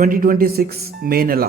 2026 మే నెల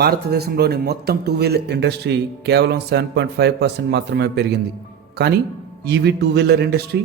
భారతదేశంలోని మొత్తం టూ వీలర్ ఇండస్ట్రీ కేవలం 7.5% మాత్రమే పెరిగింది. కానీ ఈవీ టూ వీలర్ ఇండస్ట్రీ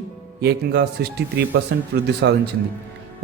ఏకంగా 63% వృద్ధి సాధించింది.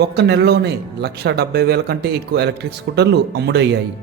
ఒక్క నెలలోనే 170,000 కంటే ఎక్కువ ఎలక్ట్రిక్ స్కూటర్లు అమ్ముడయ్యాయి.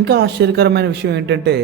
ఇంకా ఆశ్చర్యకరమైన విషయం ఏంటంటే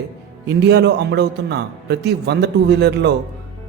ఇండియాలో అమ్ముడవుతున్న ప్రతి 100 టూ వీలర్లో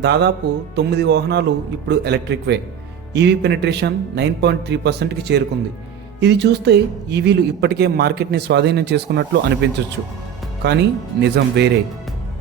దాదాపు 9 వాహనాలు ఇప్పుడు ఎలక్ట్రిక్వే. ఈవీ పెనిట్రేషన్ 9.3%కి చేరుకుంది. ఇది చూస్తే ఈవీలు ఇప్పటికే మార్కెట్ని స్వాధీనం చేసుకున్నట్లు అనిపించవచ్చు. కానీ నిజం వేరే.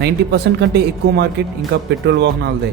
90% కంటే ఎక్కువ మార్కెట్ ఇంకా పెట్రోల్ వాహనాలదే.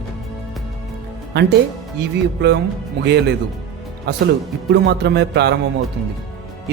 అంటే ఈవీ విప్లవం ముగియలేదు, అసలు ఇప్పుడు మాత్రమే ప్రారంభమవుతుంది.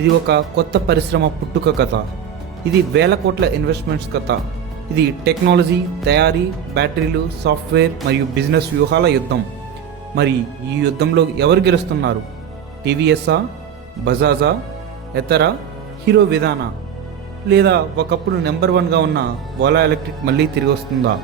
ఇది ఒక కొత్త పరిశ్రమ పుట్టుక కథ. ఇది వేల కోట్ల ఇన్వెస్ట్మెంట్స్ కథ. ఇది టెక్నాలజీ, తయారీ, బ్యాటరీలు, సాఫ్ట్వేర్ మరియు బిజినెస్ వ్యూహాల యుద్ధం. మరి ఈ యుద్ధంలో ఎవరు గెలుస్తున్నారు? టీవీఎస్ఆ, బజాజా, ఎతరా, హీరో విధానా, లేదా ఒకప్పుడు నెంబర్ 1గా ఉన్న ఓలా ఎలక్ట్రిక్ మళ్ళీ తిరిగి వస్తుందా?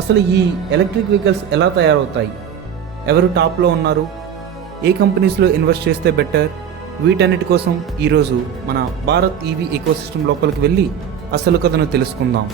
అసలు ఈ ఎలక్ట్రిక్ వెహికల్స్ ఎలా తయారవుతాయి? ఎవరు టాప్లో ఉన్నారు? ఏ కంపెనీస్లో ఇన్వెస్ట్ చేస్తే బెటర్? వీటన్నిటి కోసం ఈరోజు మన భారత్ ఈవీ ఎకోసిస్టమ్ లోపలికి వెళ్ళి అసలు కథను తెలుసుకుందాం.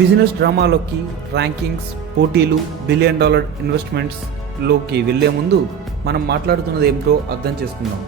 బిజినెస్ డ్రామాలోకి, ర్యాంకింగ్స్, పోటీలు, $1 బిలియన్ ఇన్వెస్ట్మెంట్స్లోకి వెళ్లే ముందు మనం మాట్లాడుతున్నది ఏమిటో అర్థం చేసుకుందాం.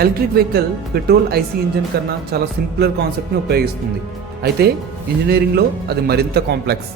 Electric vehicle petrol IC engine కన్నా చాలా సింపులర్ కాన్సెప్ట్ని ఉపయోగిస్తుంది. అయితే ఇంజనీరింగ్లో అది మరింత కాంప్లెక్స్.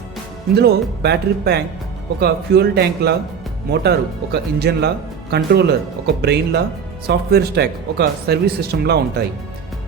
ఇందులో బ్యాటరీ ప్యాక్ ఒక ఫ్యూయల్ ట్యాంక్లా, మోటారు ఒక ఇంజన్లా, కంట్రోలర్ ఒక బ్రెయిన్లా, సాఫ్ట్వేర్ స్టాక్ ఒక సర్వీస్ సిస్టమ్లా ఉంటాయి.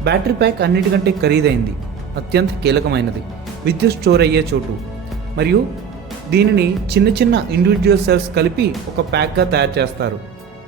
బ్యాటరీ ప్యాక్ అన్నిటికంటే ఖరీదైంది, అత్యంత కీలకమైనది, విద్యుత్ స్టోర్ అయ్యే చోటు. మరియు దీనిని చిన్న చిన్న ఇండివిజువల్ సెల్స్ కలిపి ఒక ప్యాక్గా తయారు చేస్తారు.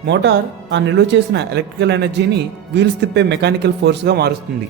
మోటార్ ఆ నిల్వ చేసిన ఎలక్ట్రికల్ ఎనర్జీని వీల్స్ తిప్పే మెకానికల్ ఫోర్స్గా మారుస్తుంది.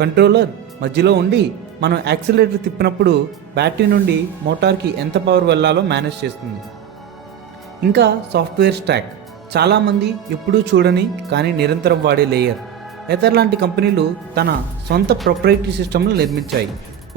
కంట్రోలర్ మధ్యలో ఉండి మనం యాక్సిలరేటర్ తిప్పినప్పుడు బ్యాటరీ నుండి మోటార్కి ఎంత పవర్ వెళ్ళాలో మేనేజ్ చేస్తుంది. ఇంకా సాఫ్ట్వేర్ స్టాక్ చాలామంది ఎప్పుడూ చూడని కానీ నిరంతరం వాడే లేయర్. ఎథర్ లాంటి కంపెనీలు తన సొంత ప్రొప్రైటరీ సిస్టమ్లు నిర్మించాయి.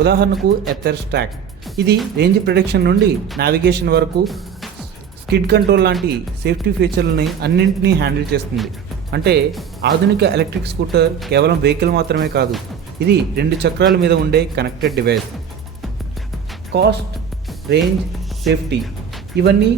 ఉదాహరణకు ఎథర్ స్టాక్. ఇది రేంజ్ ప్రొటెక్షన్ నుండి నావిగేషన్ వరకు, స్కిడ్ కంట్రోల్ లాంటి సేఫ్టీ ఫీచర్లని అన్నింటినీ హ్యాండిల్ చేస్తుంది. అంటే ఆధునిక ఎలక్ట్రిక్ స్కూటర్ కేవలం వెహికల్ మాత్రమే కాదు, ఇది 2 చక్రాల మీద ఉండే connected device. Cost, range, safety ఇవన్నీ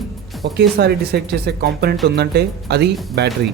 ఒకేసారి డిసైడ్ చేసే కాంపోనెంట్ ఉందంటే అది బ్యాటరీ.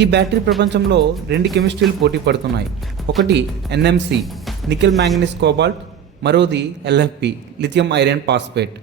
ఈ బ్యాటరీ ప్రపంచంలో 2 కెమిస్ట్రీలు పోటీ పడుతున్నాయి. ఒకటి ఎన్ఎంసి, నికెల్ మ్యాంగనీస్ కోబాల్ట్, మరోది LFP, lithium iron phosphate.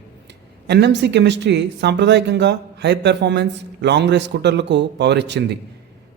NMC chemistry సాంప్రదాయకంగా హై పెర్ఫార్మెన్స్ లాంగ్ రేస్ స్కూటర్లకు పవర్ ఇచ్చింది.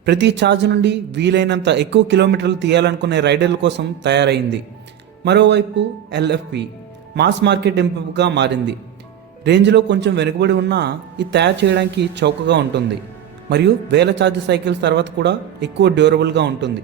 ప్రతి ఛార్జ్ నుండి వీలైనంత ఎక్కువ కిలోమీటర్లు తీయాలనుకునే రైడర్ల కోసం తయారైంది. మరోవైపు ఎల్ఎఫ్పి మాస్ మార్కెట్ ఎంపికగా మారింది. రేంజ్లో కొంచెం వెనుకబడి ఉన్నా ఇది తయారు చేయడానికి చౌకగా ఉంటుంది మరియు వేల ఛార్జ్ సైకిల్స్ తర్వాత కూడా ఎక్కువ డ్యూరబుల్గా ఉంటుంది.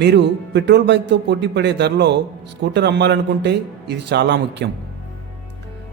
మీరు పెట్రోల్ బైక్తో పోటీ పడే ధరలో స్కూటర్ అమ్మాలనుకుంటే ఇది చాలా ముఖ్యం.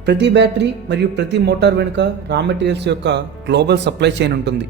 ప్రతి బ్యాటరీ మరియు ప్రతి మోటార్ వెనుక రా మెటీరియల్స్ యొక్క గ్లోబల్ సప్లై చైన్ ఉంటుంది.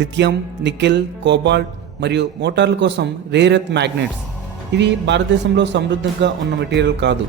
లిథియం, నికెల్, కోబాల్ట్ మరియు మోటార్ల కోసం రేర్ ఎర్త్ మ్యాగ్నెట్స్. ఇవి భారతదేశంలో సమృద్ధంగా ఉన్న మెటీరియల్ కాదు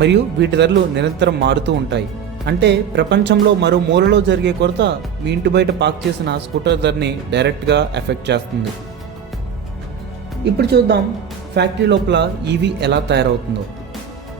మరియు వీటి ధరలు నిరంతరం మారుతూ ఉంటాయి. అంటే ప్రపంచంలో మరో మూలలో జరిగే కొరత మీ ఇంటి బయట పార్క్ చేసిన స్కూటర్ ధరని డైరెక్ట్గా ఎఫెక్ట్ చేస్తుంది. ఇప్పుడు చూద్దాం ఫ్యాక్టరీ లోపల ఈవీ ఎలా తయారవుతుందో.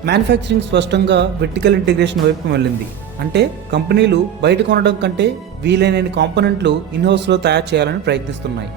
మ్యానుఫ్యాక్చరింగ్ స్పష్టంగా వెర్టికల్ ఇంటిగ్రేషన్ వైపు వెళ్ళింది. అంటే కంపెనీలు బయట కొనడం కంటే వీలైనన్ని కాంపోనెంట్లు ఇన్హౌస్లో తయారు చేయాలని ప్రయత్నిస్తున్నాయి.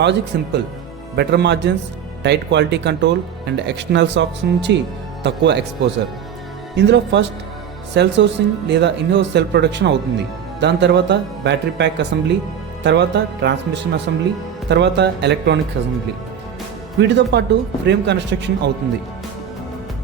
Logic simple: better margins, tight quality control and external shocks నుంచి తక్కువ ఎక్స్పోజర్. ఇందులో ఫస్ట్ సెల్ సోర్సింగ్ లేదా ఇన్హౌస్ సెల్ ప్రొడక్షన్ అవుతుంది. దాని తర్వాత బ్యాటరీ ప్యాక్ అసెంబ్లీ, తర్వాత ట్రాన్స్మిషన్ అసెంబ్లీ, తర్వాత ఎలక్ట్రానిక్స్ అసెంబ్లీ. వీటితో పాటు ఫ్రేమ్ కన్స్ట్రక్షన్ అవుతుంది.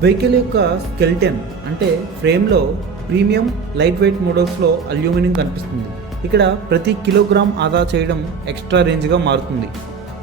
వెహికల్ యొక్క స్కెల్టన్ అంటే ఫ్రేమ్లో ప్రీమియం లైట్ వెయిట్ మోడల్స్లో అల్యూమినియం కనిపిస్తుంది. ఇక్కడ ప్రతి కిలోగ్రామ్ ఆదా చేయడం ఎక్స్ట్రా రేంజ్గా మారుతుంది.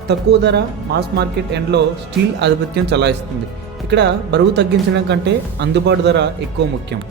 తక్కువ ధర మాస్ మార్కెట్ ఎండ్లో స్టీల్ ఆధిపత్యం చలాయిస్తుంది. ఇక్కడ బరువు తగ్గించడం కంటే అందుబాటు ధర ఎక్కువ ముఖ్యం.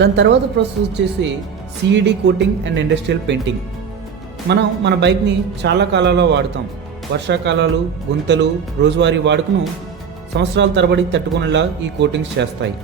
దాని తర్వాత ప్రాసెస్ వచ్చేసి CED coating and industrial painting. మనం మన బైక్ని చాలా కాలాల్లో వాడుతాం. వర్షాకాలాలు, గుంతలు, రోజువారీ వాడుకను సంవత్సరాల తరబడి తట్టుకునేలా ఈ కోటింగ్స్ చేస్తాయి.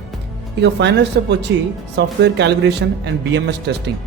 ఇక ఫైనల్ స్టెప్ వచ్చి software calibration and BMS testing.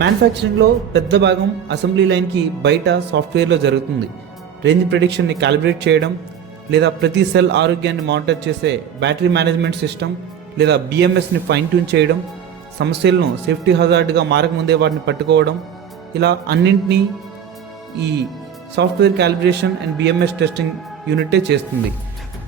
మ్యానుఫ్యాక్చరింగ్లో పెద్ద భాగం అసెంబ్లీ లైన్కి బయట సాఫ్ట్వేర్లో జరుగుతుంది. రేంజ్ ప్రెడిక్షన్ని క్యాలిబ్రేట్ చేయడం, లేదా ప్రతి సెల్ ఆరోగ్యాన్ని మానిటర్ చేసే బ్యాటరీ మేనేజ్మెంట్ సిస్టమ్, లేదా బిఎంఎస్ని ఫైన్ ట్యూన్ చేయడం, సమస్యలను సేఫ్టీ హజార్డ్గా మారకముందే వాటిని పట్టుకోవడం, ఇలా అన్నింటినీ ఈ software calibration and BMS testing యూనిటే చేస్తుంది.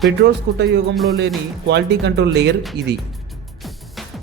పెట్రోల్ స్కూటర్ యుగంలో లేని క్వాలిటీ కంట్రోల్ లేయర్ ఇది.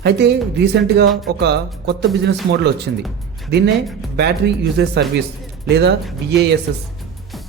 అయితే రీసెంట్గా ఒక కొత్త బిజినెస్ మోడల్ వచ్చింది. దీన్నే బ్యాటరీ యూజేజ్ సర్వీస్ లేదా BASS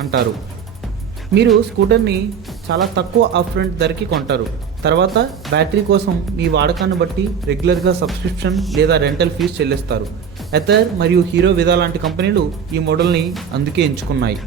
అంటారు. మీరు స్కూటర్ని చాలా తక్కువ అప్ఫ్రంట్ ధరకి కొంటారు. తర్వాత బ్యాటరీ కోసం మీ వాడకాన్ని బట్టి రెగ్యులర్గా సబ్స్క్రిప్షన్ లేదా రెంటల్ ఫీజు చెల్లిస్తారు. ఎథర్ మరియు హీరో విదా లాంటి కంపెనీలు ఈ మోడల్ని అందుకే ఎంచుకున్నాయి.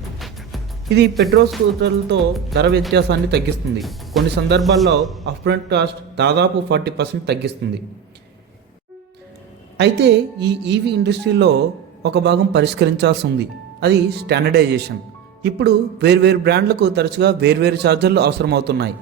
ఇది పెట్రోల్ స్కూటర్లతో ధర వ్యత్యాసాన్ని తగ్గిస్తుంది. కొన్ని సందర్భాల్లో అప్ఫ్రంట్ కాస్ట్ దాదాపు 40% తగ్గిస్తుంది. అయితే ఈ EV ఇండస్ట్రీలో ఒక భాగం పరిష్కరించాల్సి ఉంది. అది స్టాండర్డైజేషన్. ఇప్పుడు వేర్వేరు బ్రాండ్లకు తరచుగా వేర్వేరు ఛార్జర్లు అవసరమవుతున్నాయి.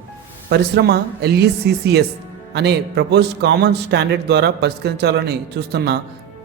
పరిశ్రమ LECCS అనే ప్రపోజ్డ్ కామన్ స్టాండర్డ్ ద్వారా పరిష్కరించాలని చూస్తున్న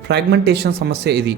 ఫ్రాగ్మెంటేషన్ సమస్య ఇది.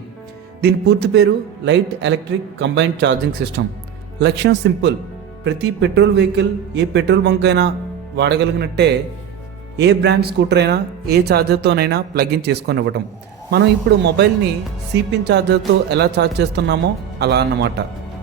దీని పూర్తి పేరు light electric combined charging system. లక్ష్యం సింపుల్. ప్రతి పెట్రోల్ వెహికల్ ఏ పెట్రోల్ బంక్ అయినా వాడగలిగినట్టే ఏ బ్రాండ్ స్కూటర్ అయినా ఏ ఛార్జర్తోనైనా ప్లగిన్ చేసుకొని ఇవ్వటం. మనం ఇప్పుడు మొబైల్ని సిపిన్ ఛార్జర్తో ఎలా ఛార్జ్ చేస్తున్నామో అలా అన్నమాట.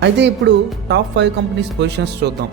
అయితే ఇప్పుడు టాప్ 5 కంపెనీస్ పొజిషన్స్ చూద్దాం.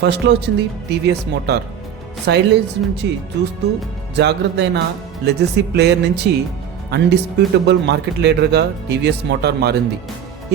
ఫస్ట్లో వచ్చింది TVS మోటార్. సైడ్ లైన్స్ నుంచి చూస్తూ జాగ్రత్త అయిన లెజసీ ప్లేయర్ నుంచి అన్డిస్ప్యూటబుల్ మార్కెట్ లీడర్గా TVS మోటార్ మారింది.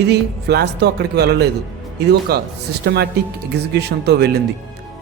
ఇది ఫ్లాష్తో అక్కడికి వెళ్ళలేదు. ఇది ఒక సిస్టమాటిక్ ఎగ్జిక్యూషన్తో వెళ్ళింది.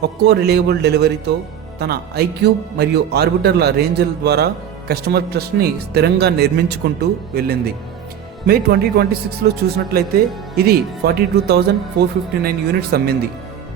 ఒక్కో రిలయబుల్ డెలివరీతో తన iQube మరియు ఆర్బిటర్ల రేంజ్ల ద్వారా కస్టమర్ ట్రస్ట్ని స్థిరంగా నిర్మించుకుంటూ వెళ్ళింది. మే 2026లో చూసినట్లయితే ఇది 42,459 యూనిట్స్ అమ్మింది.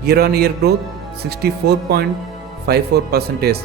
Year on year growth 64.54%.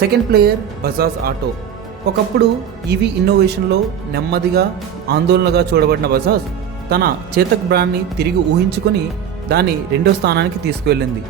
Second player Bajaj Auto. ఒకప్పుడు EV ఇన్నోవేషన్లో నెమ్మదిగా ఆందోళనగా చూడబడిన బజాజ్ తన చేతక్ బ్రాండ్ని తిరిగి ఊహించుకొని దాన్ని 2వ స్థానానికి తీసుకువెళ్ళింది.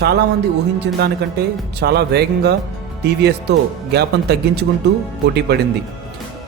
చాలామంది ఊహించిన దానికంటే చాలా వేగంగా TVSతో గ్యాప్ను తగ్గించుకుంటూ పోటీ పడింది.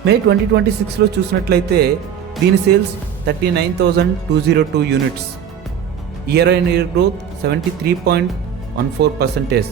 మే 2026లో చూసినట్లయితే దీని sales 39,202 units. Year on year growth 73.14%.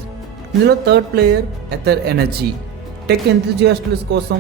ఇందులో third player Ather Energy. Tech ఎంతూజియాస్టుల కోసం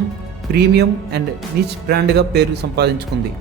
ప్రీమియం అండ్ నిచ్ బ్రాండ్గా పేరు సంపాదించుకుంది.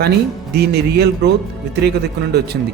కానీ దీని రియల్ గ్రోత్ వ్యతిరేక దిక్కు నుండి వచ్చింది.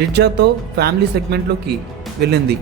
రిడ్జాతో ఫ్యామిలీ సెగ్మెంట్లోకి వెళ్ళింది.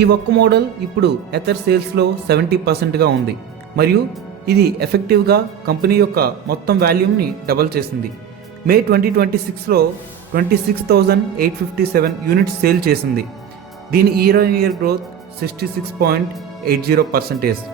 ఈ ఒక్క మోడల్ ఇప్పుడు ఎథర్ సేల్స్లో 70%గా ఉంది మరియు ఇది ఎఫెక్టివ్గా కంపెనీ యొక్క మొత్తం వాల్యూమ్ని డబల్ చేసింది. మే 2026లో 26,857 యూనిట్స్ సేల్ చేసింది. దీని year on year growth 66.80%.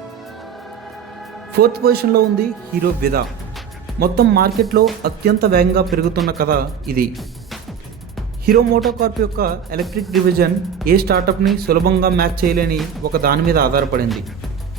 Fourth పొజిషన్లో ఉంది హీరో విదా. మొత్తం మార్కెట్లో అత్యంత వేగంగా పెరుగుతున్న కథ ఇది. హీరో మోటోకార్ప్ యొక్క ఎలక్ట్రిక్ డివిజన్ ఏ స్టార్టప్ని సులభంగా మ్యాచ్ చేయలేని ఒక దాని మీద ఆధారపడింది.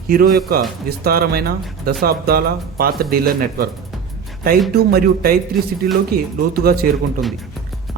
హీరో యొక్క విస్తారమైన దశాబ్దాల పాత డీలర్ నెట్వర్క్ టైర్ 2 మరియు టైర్ 3 సిటీలోకి లోతుగా చేరుకుంటుంది.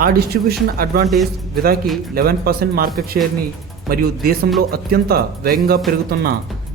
ఆ డిస్ట్రిబ్యూషన్ అడ్వాంటేజ్ విదాకి 11% మార్కెట్ షేర్ని మరియు దేశంలో అత్యంత వేగంగా పెరుగుతున్న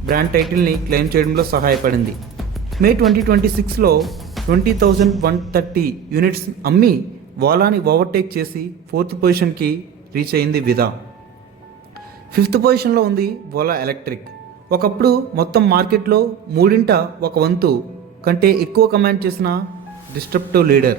బ్రాండ్ టైటిల్ని క్లెయిమ్ చేయడంలో సహాయపడింది. మే 2026లో 20,130 యూనిట్స్ అమ్మి వాలాని ఓవర్టేక్ చేసి 4th పొజిషన్కి రీచ్ అయింది విదా. 5th పొజిషన్లో ఉంది ఓలా ఎలక్ట్రిక్. ఒకప్పుడు మొత్తం మార్కెట్లో 1/3 కంటే ఎక్కువ కమాండ్ చేసిన డిస్ట్రప్టివ్ లీడర్.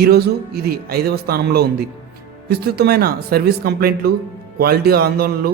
ఈరోజు ఇది 5వ స్థానంలో ఉంది. విస్తృతమైన సర్వీస్ కంప్లైంట్లు, క్వాలిటీ ఆందోళనలు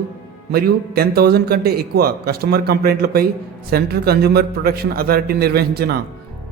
మరియు 10,000 కంటే ఎక్కువ కస్టమర్ కంప్లైంట్లపై సెంట్రల్ కన్జ్యూమర్ ప్రొటెక్షన్ అథారిటీ నిర్వహించిన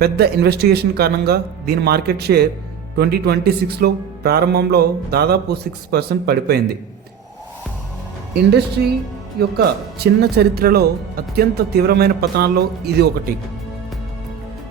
పెద్ద ఇన్వెస్టిగేషన్ కారణంగా దీని మార్కెట్ షేర్ 2026లో ప్రారంభంలో దాదాపు 6% పడిపోయింది. ఇండస్ట్రీ యొక్క చిన్న చరిత్రలో అత్యంత తీవ్రమైన పతనాల్లో ఇది ఒకటి.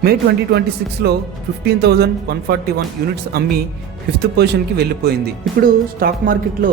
మే 2026లో 15,141 యూనిట్స్ అమ్మి 5th పొజిషన్కి వెళ్ళిపోయింది. ఇప్పుడు స్టాక్ మార్కెట్లో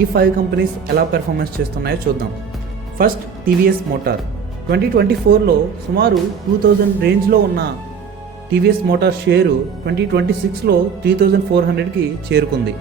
ఈ 5 కంపెనీస్ ఎలా పెర్ఫార్మెన్స్ చేస్తున్నాయో చూద్దాం. First TVS motor. 2024లో సుమారు 2,000 రేంజ్లో ఉన్న TVS మోటార్ షేరు 2026లో 3,400కి చేరుకుంది.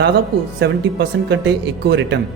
దాదాపు 70% కంటే ఎక్కువ రిటర్న్.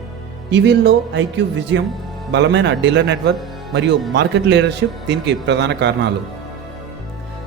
ఈవీల్లో iQube విజయం, బలమైన డీలర్ నెట్వర్క్ మరియు మార్కెట్ లీడర్షిప్ దీనికి ప్రధాన కారణాలు.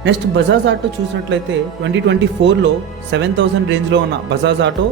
నెక్స్ట్ బజాజ్ ఆటో చూసినట్లయితే 2024లో 7,000 రేంజ్లో ఉన్న బజాజ్ ఆటో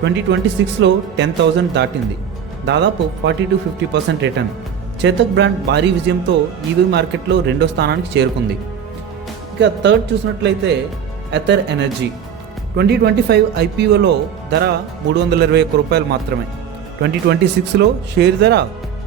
2026లో 10,000 దాటింది, దాదాపు 40-50% రిటర్న్. చేతక్ బ్రాండ్ భారీ విజయంతో ఈవీ మార్కెట్లో రెండో స్థానానికి చేరుకుంది. ఇక థర్డ్ చూసినట్లయితే ఎథర్ ఎనర్జీ 2025 ఐపీఓలో ధర 321 రూపాయలు మాత్రమే. 2026లో షేర్ ధర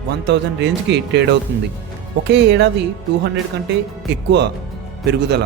1,000 రేంజ్కి ట్రేడ్ అవుతుంది. ఒకే ఏడాది 200 కంటే ఎక్కువ పెరుగుదల.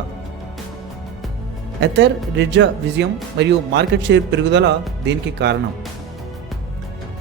ఎథర్ రిడ్జ విజయం మరియు మార్కెట్ షేర్ పెరుగుదల దీనికి కారణం.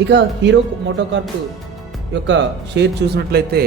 ఇక హీరో మోటోకార్ప్ యొక్క షేర్ చూసినట్లయితే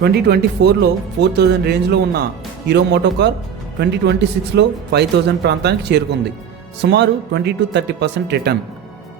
2024లో 4,000 రేంజ్లో ఉన్న హీరో మోటోకార్ప్ 2026లో 5,000 ప్రాంతానికి చేరుకుంది, సుమారు 20-30% రిటర్న్.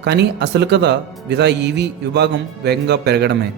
కానీ అసలు కథ విదా ఈవీ విభాగం వేగంగా పెరగడమే.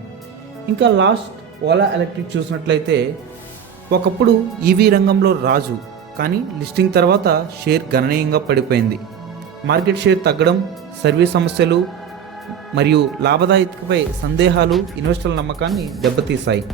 ఇంకా లాస్ట్ ఓలా ఎలక్ట్రిక్ చూసినట్లయితే ఒకప్పుడు ఈవీ రంగంలో రాజు, కానీ లిస్టింగ్ తర్వాత షేర్ గణనీయంగా పడిపోయింది. మార్కెట్ షేర్ తగ్గడం, సర్వీస్ సమస్యలు మరియు లాభదాయకతపై సందేహాలు ఇన్వెస్టర్ల నమ్మకాన్ని దెబ్బతీశాయి.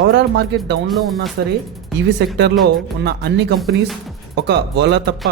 ఓవరాల్ మార్కెట్ డౌన్లో ఉన్నా సరే ఈవీ సెక్టర్లో ఉన్న అన్ని కంపెనీస్ ఒక ఓలా తప్ప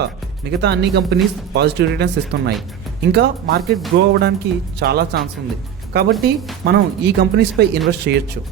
మిగతా అన్ని కంపెనీస్ పాజిటివ్ రిటర్న్స్ ఇస్తున్నాయి. ఇంకా మార్కెట్ గ్రో అవ్వడానికి చాలా ఛాన్స్ ఉంది, కాబట్టి మనం ఈ కంపెనీస్పై ఇన్వెస్ట్ చేయొచ్చు.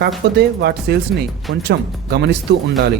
కాకపోతే వాటి సేల్స్ని కొంచెం గమనిస్తూ ఉండాలి.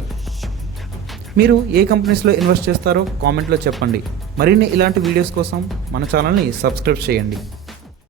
మీరు ఏ కంపెనీస్లో ఇన్వెస్ట్ చేస్తారో కామెంట్లో చెప్పండి. మరిన్ని ఇలాంటి వీడియోస్ కోసం మన ఛానల్ని సబ్స్క్రైబ్ చేయండి.